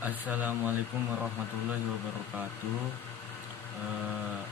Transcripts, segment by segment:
Assalamualaikum warahmatullahi wabarakatuh.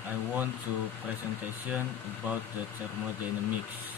I want to presentation about the thermodynamics.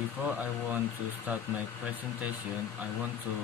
Before I want to start my presentation, I want to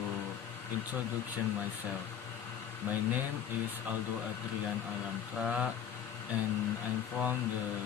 introduction myself. My name is Aldo Adrian Alamtra, and I'm from the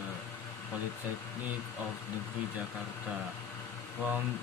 Polytechnic of Negeri Jakarta, from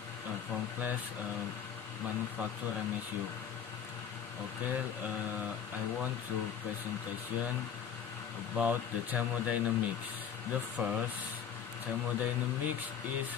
class Manufacture MSU. Okay, I want to presentation about the thermodynamics. The first thermodynamics is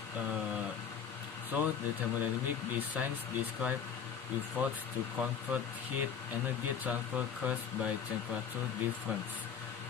the thermodynamic science describe efforts to convert heat energy transfer caused by temperature difference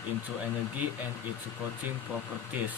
into energy and its supporting properties.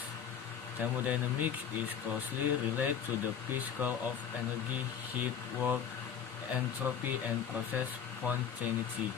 Thermodynamics is closely related to the physics of energy, heat, work, entropy, and process spontaneity.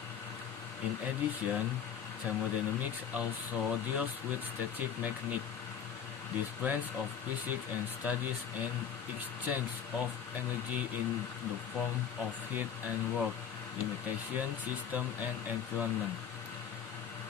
In addition, thermodynamics also deals with static mechanics. This branch of physics and studies an exchange of energy in the form of heat and work, limitation, system, and environment.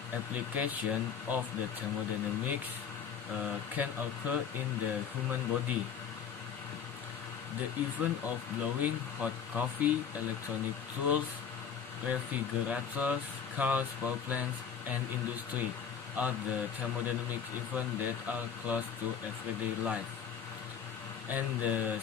Application of the thermodynamics can occur in the human body. The event of blowing hot coffee, electronic tools, refrigerators, cars, power plants, and industry are the thermodynamic events that are close to everyday life. And the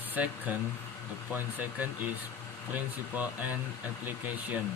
point second is principle and application.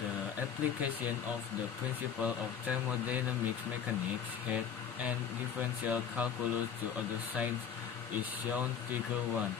The application of the principle of thermodynamics mechanics, heat, and differential calculus to other science is shown figure 1.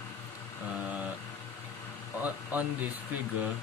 On this figure,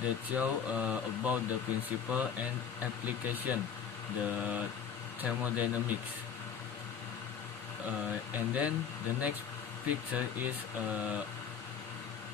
that show about the principle and application, the thermodynamics. And then the next picture is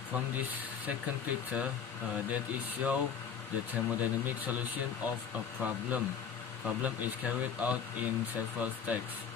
from this second picture that is show the thermodynamic solution of a problem. Problem is carried out in several steps.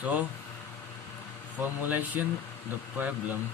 So, formulation the problem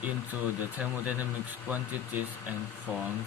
into the thermodynamics quantities and forms.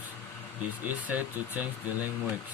This is said to change the language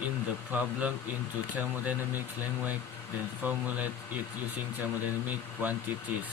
in the problem into thermodynamics language, then formulate it using thermodynamic quantities.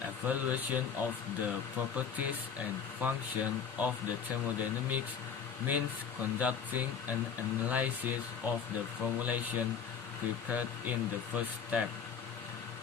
Evaluation of the properties and function of the thermodynamics means conducting an analysis of the formulation prepared in the first step.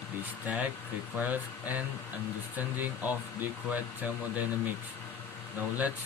This step requires an understanding of required thermodynamics knowledge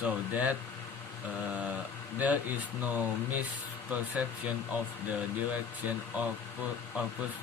so that there is no misperception of the direction or purpose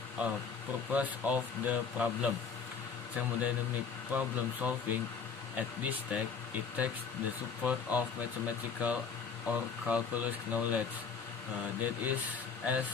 of the problem. Thermodynamic problem solving at this step, it takes the support of mathematical or calculus knowledge, that is as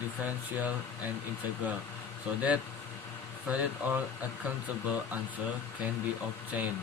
differential and integral, so that valid or accountable answer can be obtained.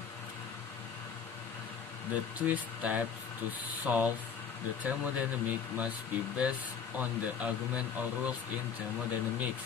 The three steps to solve the thermodynamic must be based on the argument or rules in thermodynamics.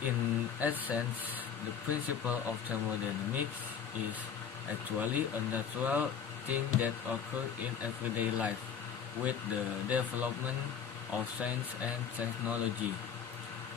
In essence, the principle of thermodynamics is actually a natural thing that occurs in everyday life with the development of science and technology.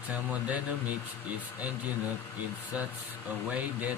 Thermodynamics is engineered in such a way that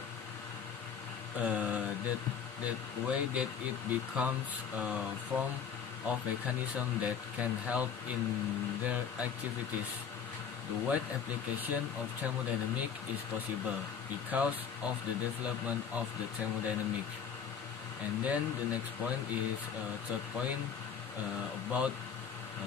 it becomes a form of mechanism that can help in their activities. The wide application of thermodynamics is possible because of the development of the thermodynamics. And then the next point is third point about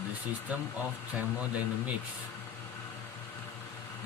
the system of thermodynamics.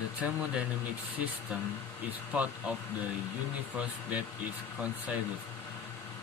The thermodynamic system is part of the universe that is considered.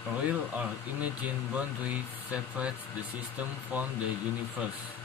A real or imagined boundary separates the system from the universe,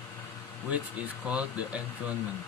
which is called the environment.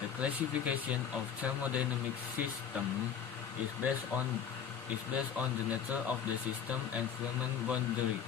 The classification of thermodynamic system is based on the nature of the system environment boundary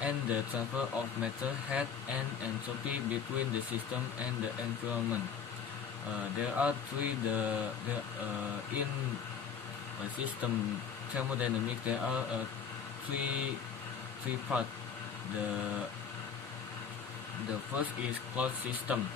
and the transfer of matter, heat, and entropy between the system and the environment. There are three system thermodynamics, there are three parts. The first is closed system.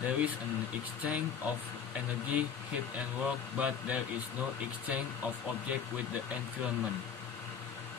There is an exchange of energy, heat and work, but there is no exchange of object with the environment.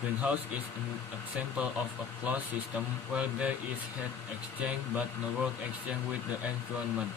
Greenhouse is an example of a closed system where there is heat exchange but no work exchange with the environment.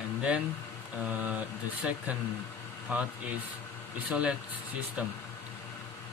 And then the second part is isolated system.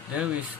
There is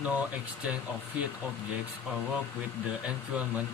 no exchange of heat objects or work with the environment.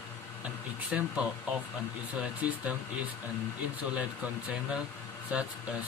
An example of an isolated system is an insulated container such as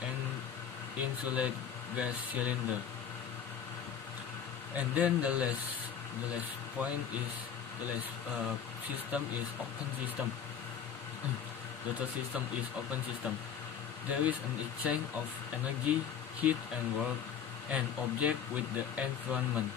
an insulated gas cylinder. And then the last point is system is open system. The third system is open system. There is an exchange of energy, heat and work and object with the environment.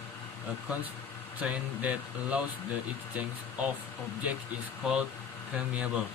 A constraint that allows the exchange of objects is called permeable.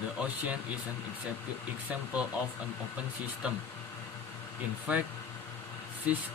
The ocean is an example of an open system. In fact,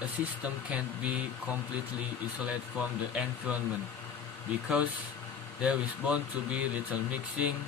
a system can be completely isolated from the environment because there is bound to be little mixing,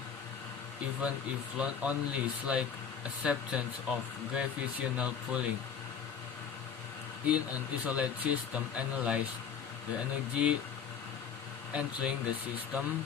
even if only slight acceptance of gravitational pulling. In an isolated system analyzed, the energy entering the system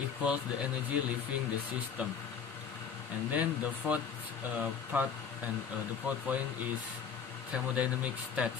equals the energy leaving the system. And then the fourth part and the fourth point is thermodynamic states.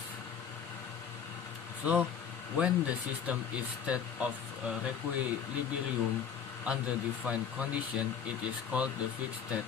So when the system is state of equilibrium under defined condition, it is called the fixed state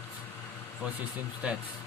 for system states.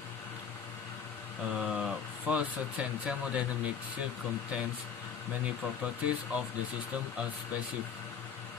For certain thermodynamic circumstances, many properties of the system are specific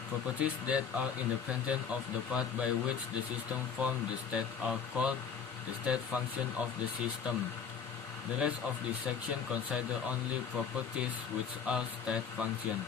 properties that are independent of the path by which the system formed the state are called the state function of the system. The rest of this section consider only properties which are state function.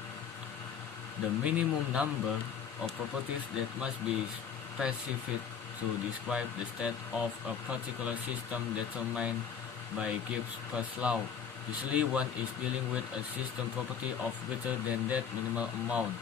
The minimum number of properties that must be specified to describe the state of a particular system determined by Gibbs' law. Usually one is dealing with a system property of greater than that minimal amount.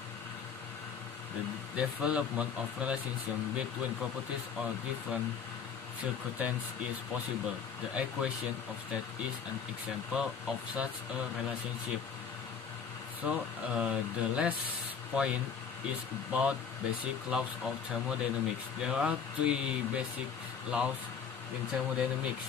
The development of relationship between properties or different circumstances is possible. The equation of state is an example of such a relationship. So the last point is about basic laws of thermodynamics. There are three basic laws in thermodynamics.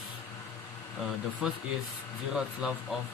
The first is zeroth law of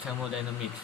thermodynamics.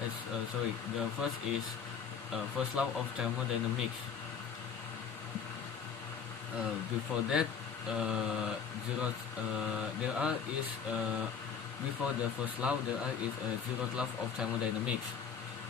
The first is first law of thermodynamics. Before that, before the first law, there is a zeroth law of thermodynamics.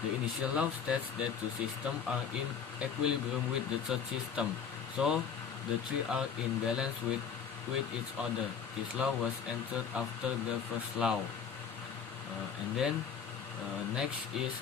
The initial law states that two systems are in equilibrium with the third system, so the three are in balance with each other. This law was entered after the first law. And then next is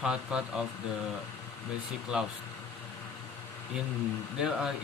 part of the basic laws. There are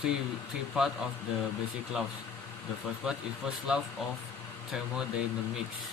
three part of the basic laws. The first part is first law of thermodynamics.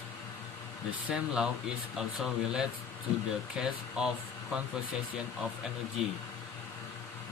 The same law is also related to the case of conservation of energy.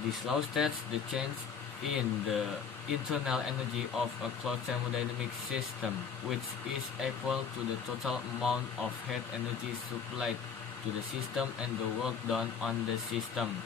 This law states the change in the internal energy of a closed thermodynamic system, which is equal to the total amount of heat energy supplied to the system and the work done on the system.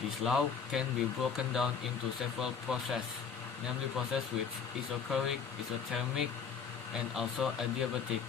This law can be broken down into several processes, namely processes with isochloric, isothermic, and also adiabatic.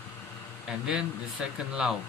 And then the second law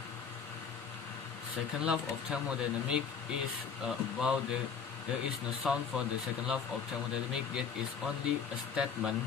of thermodynamics is about there is no sound for the second law of thermodynamics. That is only a statement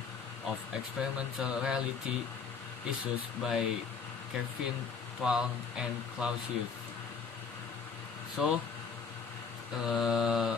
of experimental reality issued by Kelvin, Planck, and Clausius. So the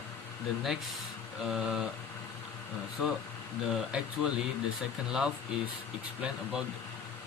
second law is explained about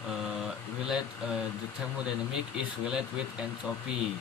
the thermodynamic is related with entropy.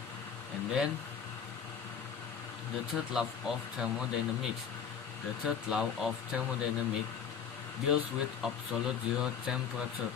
And then the third law of thermodynamics, The third law of thermodynamics deals with absolute zero temperature.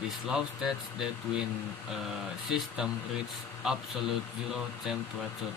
This law states that when a system reaches absolute zero temperature,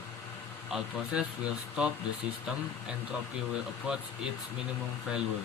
all process will stop the system, entropy will approach its minimum value.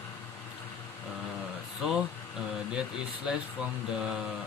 That is less from the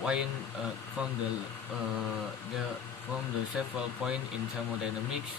point from the several point in thermodynamics.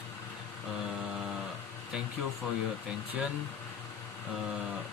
Thank you for your attention.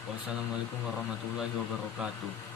Wassalamualaikum warahmatullahi wabarakatuh.